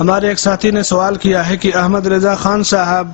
ہمارے ایک ساتھی نے سوال کیا ہے کہ احمد رضا خان صاحب،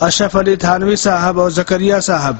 اشرف علی تھانوی صاحب اور زکریا صاحب،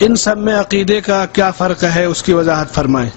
ان سب میں عقیدے کا کیا فرق ہے، اس کی وضاحت فرمائیں۔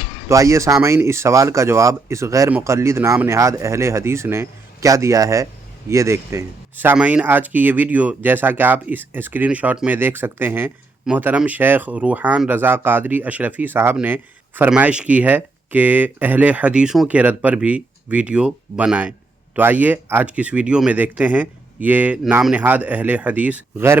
تو آئیے سامعین، اس سوال کا جواب اس غیر مقلد نام نہاد اہل حدیث نے کیا دیا ہے یہ دیکھتے ہیں۔ سامعین، آج کی یہ ویڈیو جیسا کہ آپ اس اسکرین شاٹ میں دیکھ سکتے ہیں، محترم شیخ روحان رضا قادری اشرفی صاحب نے فرمائش کی ہے کہ اہل حدیثوں کے رد پر بھی ویڈیو بنائیں۔ تو آئیے آج کی اس ویڈیو میں دیکھتے ہیں یہ نام نہاد اہل حدیث غیر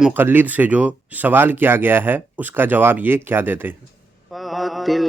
مقلد سے جو سوال کیا گیا ہے اس کا جواب یہ کیا دیتے ہیں۔ باطل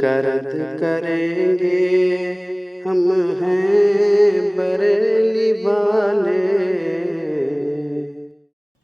کرد کریں گے ہم ہیں بریلی والے۔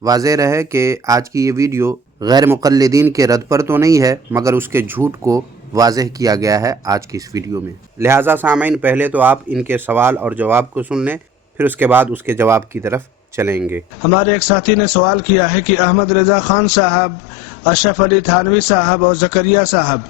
واضح رہے کہ آج کی یہ ویڈیو غیر مقلدین کے رد پر تو نہیں ہے، مگر اس کے جھوٹ کو واضح کیا گیا ہے آج کی اس ویڈیو میں۔ لہٰذا سامعین، پہلے تو آپ ان کے سوال اور جواب کو سن لیں، پھر اس کے بعد اس کے جواب کی طرف چلیں گے۔ ہمارے ایک ساتھی نے سوال کیا ہے کہ احمد رضا خان صاحب، اشرف علی تھانوی صاحب اور زکریا صاحب،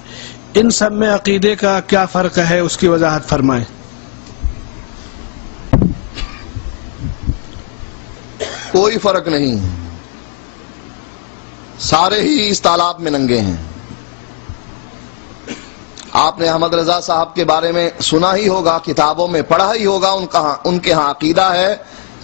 ان سب میں عقیدے کا کیا فرق ہے، اس کی وضاحت فرمائیں۔ کوئی فرق نہیں، سارے ہی اس تالاب میں ننگے ہیں۔ آپ نے احمد رضا صاحب کے بارے میں سنا ہی ہوگا، کتابوں میں پڑھا ہی ہوگا، ان کے ہاں عقیدہ ہے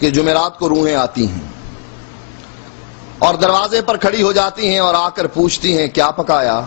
کہ جمعرات کو روحیں آتی ہیں اور دروازے پر کھڑی ہو جاتی ہیں اور آ کر پوچھتی ہیں کیا پکایا۔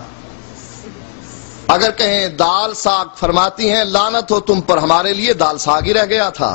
اگر کہیں دال ساگ، فرماتی ہیں لعنت ہو تم پر، ہمارے لیے دال ساگ ہی رہ گیا تھا۔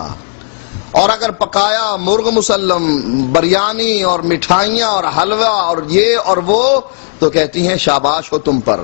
اور اگر پکایا مرغ مسلم، بریانی اور مٹھائیاں اور حلوہ اور یہ اور وہ، تو کہتی ہیں شاباش ہو تم پر۔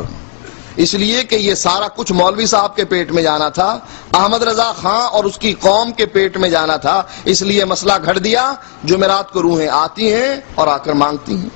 اس لیے کہ یہ سارا کچھ مولوی صاحب کے پیٹ میں جانا تھا، احمد رضا خان اور اس کی قوم کے پیٹ میں جانا تھا، اس لیے مسئلہ گھڑ دیا، جمعرات کو روحیں آتی ہیں اور آ کر مانگتی ہیں۔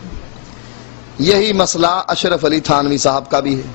یہی مسئلہ اشرف علی تھانوی صاحب کا بھی ہے۔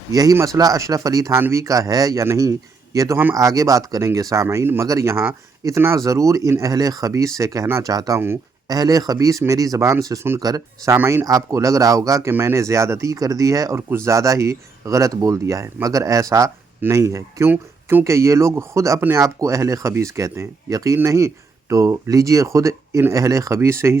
یہی مسئلہ اشرف علی تھانوی کا ہے یا نہیں، یہ تو ہم آگے بات کریں گے سامعین، مگر یہاں اتنا ضرور ان اہل خبیث سے کہنا چاہتا ہوں۔ اہل خبیث میری زبان سے سن کر سامعین آپ کو لگ رہا ہوگا کہ میں نے زیادتی کر دی ہے اور کچھ زیادہ ہی غلط بول دیا ہے، مگر ایسا نہیں ہے۔ کیونکہ یہ لوگ خود اپنے آپ کو اہل خبیث کہتے ہیں۔ یقین نہیں تو لیجئے خود ان اہل خبیث سے ہی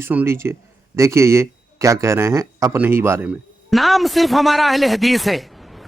سن لیجئے، دیکھیے یہ کیا کہہ رہے ہیں اپنے ہی بارے میں۔ نام صرف ہمارا اہل حدیث ہے،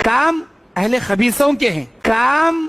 کام اہل خبیثوں کے ہیں، کام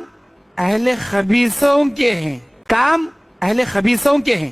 اہل خبیثوں کے ہیں، کام اہل خبیثوں کے ہیں۔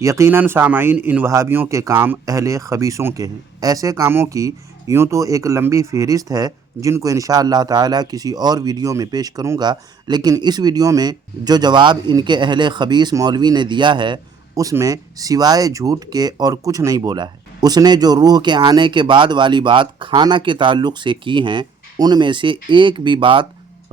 یقیناً سامعین، ان وہابیوں کے کام اہل خبیثوں کے ہیں۔ ایسے کاموں کی یوں تو ایک لمبی فہرست ہے جن کو انشاءاللہ تعالی کسی اور ویڈیو میں پیش کروں گا، لیکن اس ویڈیو میں جو جواب ان کے اہل خبیث مولوی نے دیا ہے اس میں سوائے جھوٹ کے اور کچھ نہیں بولا ہے۔ اس نے جو روح کے آنے کے بعد والی بات کھانا کے تعلق سے کی ہیں، ان میں سے ایک بھی بات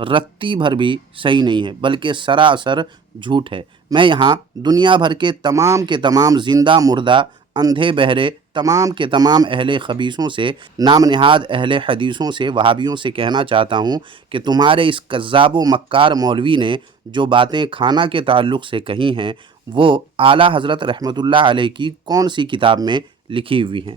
رتی بھر بھی صحیح نہیں ہے، بلکہ سراسر جھوٹ ہے۔ میں یہاں دنیا بھر کے تمام زندہ مردہ اندھے بہرے تمام کے تمام اہل خبیثوں سے، نام نہاد اہل حدیثوں سے، وہابیوں سے کہنا چاہتا ہوں کہ تمہارے اس کذاب و مکار مولوی نے جو باتیں کھانا کے تعلق سے کہی ہیں وہ اعلیٰ حضرت رحمۃ اللہ علیہ کی کون سی کتاب میں لکھی ہوئی ہیں،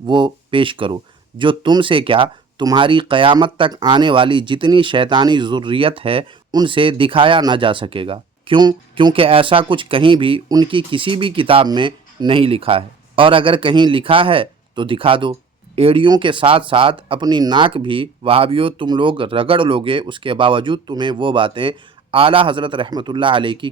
وہ پیش کرو، جو تم سے کیا تمہاری قیامت تک آنے والی جتنی شیطانی ذریت ہے ان سے دکھایا نہ جا سکے گا۔ کیونکہ ایسا کچھ کہیں بھی ان کی کسی بھی کتاب میں نہیں لکھا ہے، اور اگر کہیں لکھا ہے تو دکھا دو۔ ایڑیوں کے ساتھ ساتھ اپنی ناک بھی وہابیوں تم لوگ رگڑ لوگے، اس کے باوجود تمہیں وہ باتیں اعلیٰ حضرت رحمۃ اللہ علیہ کی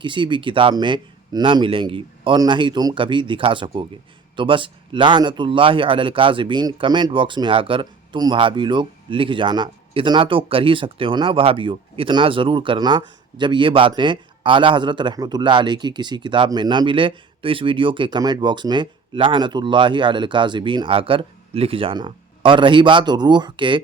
کسی بھی کتاب میں نہ ملیں گی اور نہ ہی تم کبھی دکھا سکو گے۔ تو بس لعنت اللہ علی الکاذبین کمنٹ باکس میں آ کر تم وہابی لوگ لکھ جانا۔ اتنا تو کر ہی سکتے ہو نا وہابیوں، اتنا ضرور کرنا، جب یہ باتیں اعلیٰ حضرت رحمۃ اللہ علیہ کی کسی کتاب میں نہ ملے تو اس ویڈیو کے کمنٹ باکس میں لعنت اللہ علی الکاذبین آ کر لکھ جانا۔ اور رہی بات روح کے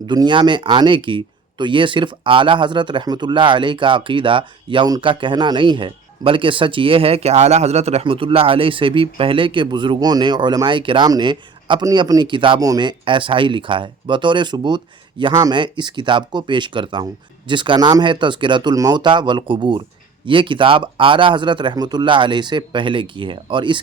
دنیا میں آنے کی، تو یہ صرف اعلیٰ حضرت رحمۃ اللہ علیہ کا عقیدہ یا ان کا کہنا نہیں ہے، بلکہ سچ یہ ہے کہ اعلیٰ حضرت رحمۃ اللہ علیہ سے بھی پہلے کے بزرگوں نے، علماء کرام نے اپنی کتابوں میں ایسا ہی لکھا ہے۔ بطور ثبوت یہاں میں اس کتاب کو پیش کرتا ہوں جس کا نام ہے تذکرۃ الموتیٰ والقبور۔ یہ کتاب اعلیٰ حضرت رحمۃ اللہ علیہ سے پہلے کی ہے، اور اس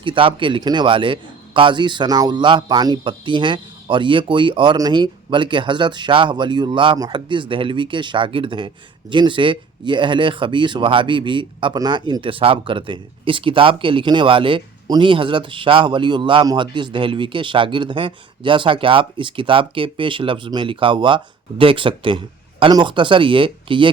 کتاب کے لکھنے والے قاضی ثناء اللہ پانی پتی ہیں، اور یہ کوئی اور نہیں بلکہ حضرت شاہ ولی اللہ محدث دہلوی کے شاگرد ہیں، جن سے یہ اہل خبیث وہابی بھی اپنا انتساب کرتے ہیں۔ اس کتاب کے لکھنے والے انہی حضرت شاہ ولی اللہ محدث دہلوی کے شاگرد ہیں، جیسا کہ آپ اس کتاب کے پیش لفظ میں لکھا ہوا دیکھ سکتے ہیں۔ المختصر یہ کہ یہ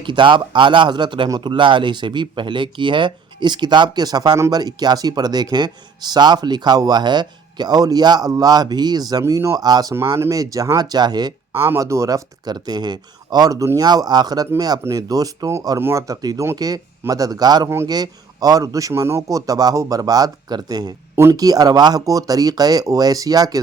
کتاب اعلیٰ حضرت رحمۃ اللہ علیہ سے بھی پہلے کی ہے۔ اس کتاب کے صفحہ نمبر 81 پر دیکھیں، صاف لکھا ہوا ہے کہ اولیاء اللہ بھی زمین و آسمان میں جہاں چاہے آمد و رفت کرتے ہیں اور دنیا و آخرت میں اپنے دوستوں اور معتقدوں کے مددگار ہوں گے اور دشمنوں کو تباہ و برباد کرتے ہیں۔ ان کی ارواح کو طریقہ اویسیہ کے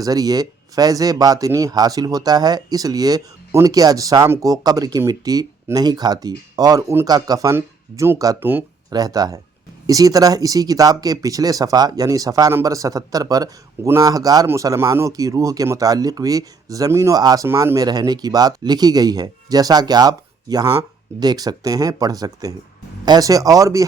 ذریعے فیض باطنی حاصل ہوتا ہے، اس لیے ان کے اجسام کو قبر کی مٹی نہیں کھاتی اور ان کا کفن جوں کا توں رہتا ہے۔ اسی طرح اسی کتاب کے پچھلے صفحہ یعنی صفحہ نمبر 77 پر گناہ گار مسلمانوں کی روح کے متعلق بھی زمین و آسمان میں رہنے کی بات لکھی گئی ہے، جیسا کہ آپ یہاں دیکھ سکتے ہیں، پڑھ سکتے ہیں۔ ایسے اور بھی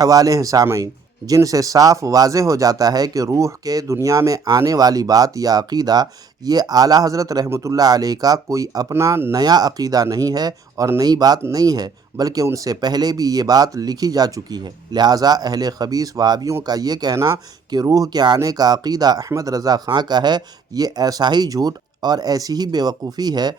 حوالے ہیں سامعین، جن سے صاف واضح ہو جاتا ہے کہ روح کے دنیا میں آنے والی بات یا عقیدہ یہ اعلیٰ حضرت رحمۃ اللہ علیہ کا کوئی اپنا نیا عقیدہ نہیں ہے اور نئی بات نہیں ہے، بلکہ ان سے پہلے بھی یہ بات لکھی جا چکی ہے۔ لہٰذا اہل خبیث وہابیوں کا یہ کہنا کہ روح کے آنے کا عقیدہ احمد رضا خان کا ہے، یہ ایسا ہی جھوٹ اور ایسی ہی بیوقوفی ہے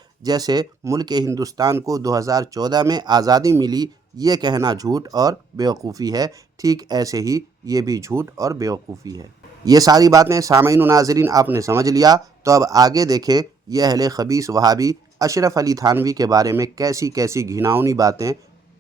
جیسے ملک ہندوستان کو 2014 میں آزادی ملی، یہ کہنا جھوٹ اور بیوقوفی ہے، ٹھیک ایسے ہی یہ بھی جھوٹ اور بیوقوفی ہے۔ یہ ساری باتیں سامعین و ناظرین آپ نے سمجھ لیا، تو اب آگے دیکھیں یہ اہل خبیث وہابی اشرف علی تھانوی کے بارے میں کیسی کیسی گھناؤنی باتیں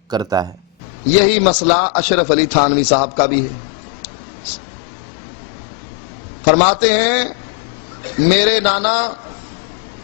کرتا ہے۔ یہی مسئلہ اشرف علی تھانوی صاحب کا بھی ہے۔ فرماتے ہیں میرے نانا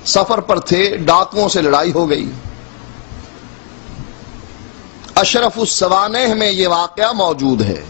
سفر پر تھے، ڈاکوؤں سے لڑائی ہو گئی۔ اشرف السوانح میں یہ واقعہ موجود ہے،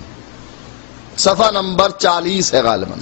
صفحہ نمبر 40 ہے غالباً۔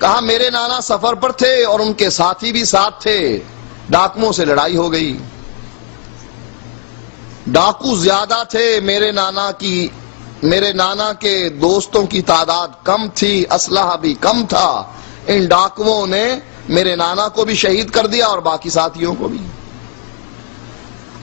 کہا میرے نانا سفر پر تھے اور ان کے ساتھی بھی ساتھ تھے، ڈاکوؤں سے لڑائی ہو گئی۔ ڈاکو زیادہ تھے، میرے نانا کے دوستوں کی تعداد کم تھی، اسلحہ بھی کم تھا۔ ان ڈاکوؤں نے میرے نانا کو بھی شہید کر دیا اور باقی ساتھیوں کو بھی۔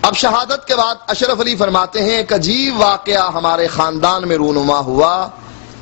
اب شہادت کے بعد اشرف علی فرماتے ہیں ایک عجیب واقعہ ہمارے خاندان میں رونما ہوا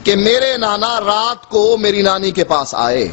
کہ میرے نانا رات کو میری نانی کے پاس آئے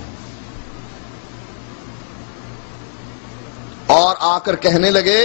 اور آ کر کہنے لگے،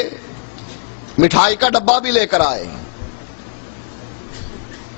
مٹھائی کا ڈبہ بھی لے کر آئے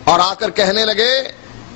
اور آ کر کہنے لگے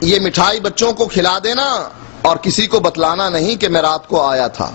یہ مٹھائی بچوں کو کھلا دینا اور کسی کو بتلانا نہیں کہ میں رات کو آیا تھا،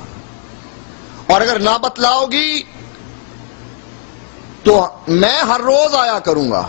اور اگر نہ بتلاؤ گی تو میں ہر روز آیا کروں گا۔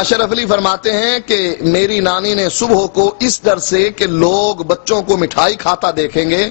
اشرف علی فرماتے ہیں کہ میری نانی نے صبح کو اس ڈر سے کہ لوگ بچوں کو مٹھائی کھاتا دیکھیں گے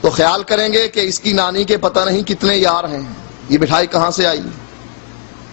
تو خیال کریں گے کہ اس کی نانی کے پتہ نہیں کتنے یار ہیں، یہ مٹھائی کہاں سے آئی،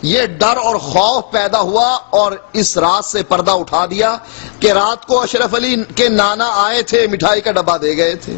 یہ ڈر اور خوف پیدا ہوا اور اس رات سے پردہ اٹھا دیا کہ رات کو اشرف علی کے نانا آئے تھے، مٹھائی کا ڈبہ دے گئے تھے۔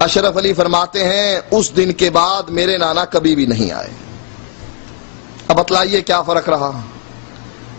اشرف علی فرماتے ہیں اس دن کے بعد میرے نانا کبھی بھی نہیں آئے۔ اب بتلائیے کیا فرق رہا؟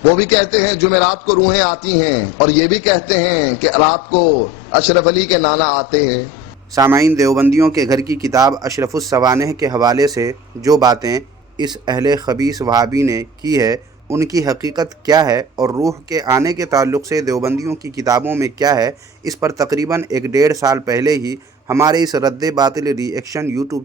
وہ بھی کہتے ہیں جمعرات کو روحیں آتی ہیں اور یہ بھی کہتے ہیں کہ رات کو اشرف علی کے نانا آتے ہیں۔ سامعین، دیوبندیوں کے گھر کی کتاب اشرف السوانح کے حوالے سے جو باتیں اس اہل خبیث وہابی نے کی ہے ان کی حقیقت کیا ہے اور روح کے آنے کے تعلق سے دیوبندیوں کی کتابوں میں کیا ہے، اس پر تقریباً 1.5 سال پہلے ہی ہمارے اس رد باطل ری ایکشن یوٹیوب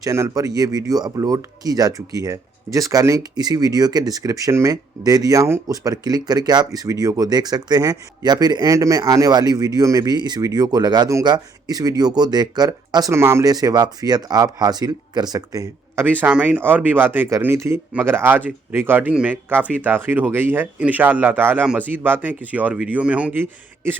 چینل پر یہ ویڈیو اپلوڈ کی جا چکی ہے، جس کا لنک اسی ویڈیو کے ڈسکرپشن میں دے دیا ہوں، اس پر کلک کر کے آپ اس ویڈیو کو دیکھ سکتے ہیں، یا پھر اینڈ میں آنے والی ویڈیو میں بھی اس ویڈیو کو لگا دوں گا۔ اس ویڈیو کو دیکھ کر اصل معاملے سے واقفیت آپ حاصل کر سکتے ہیں۔ ابھی سامعین اور بھی باتیں کرنی تھی مگر آج ریکارڈنگ میں کافی تاخیر ہو گئی ہے، انشاءاللہ تعالی مزید باتیں کسی اور ویڈیو میں ہوں گی۔ اس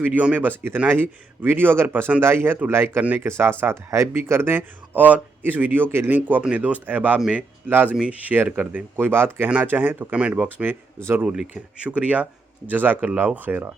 ویڈیو میں بس اتنا ہی۔ ویڈیو اگر پسند آئی ہے تو لائک کرنے کے ساتھ ساتھ ہائپ بھی کر دیں اور اس ویڈیو کے لنک کو اپنے دوست احباب میں لازمی شیئر کر دیں۔ کوئی بات کہنا چاہیں تو کمنٹ باکس میں ضرور لکھیں۔ شکریہ، جزاک اللہ خیرہ۔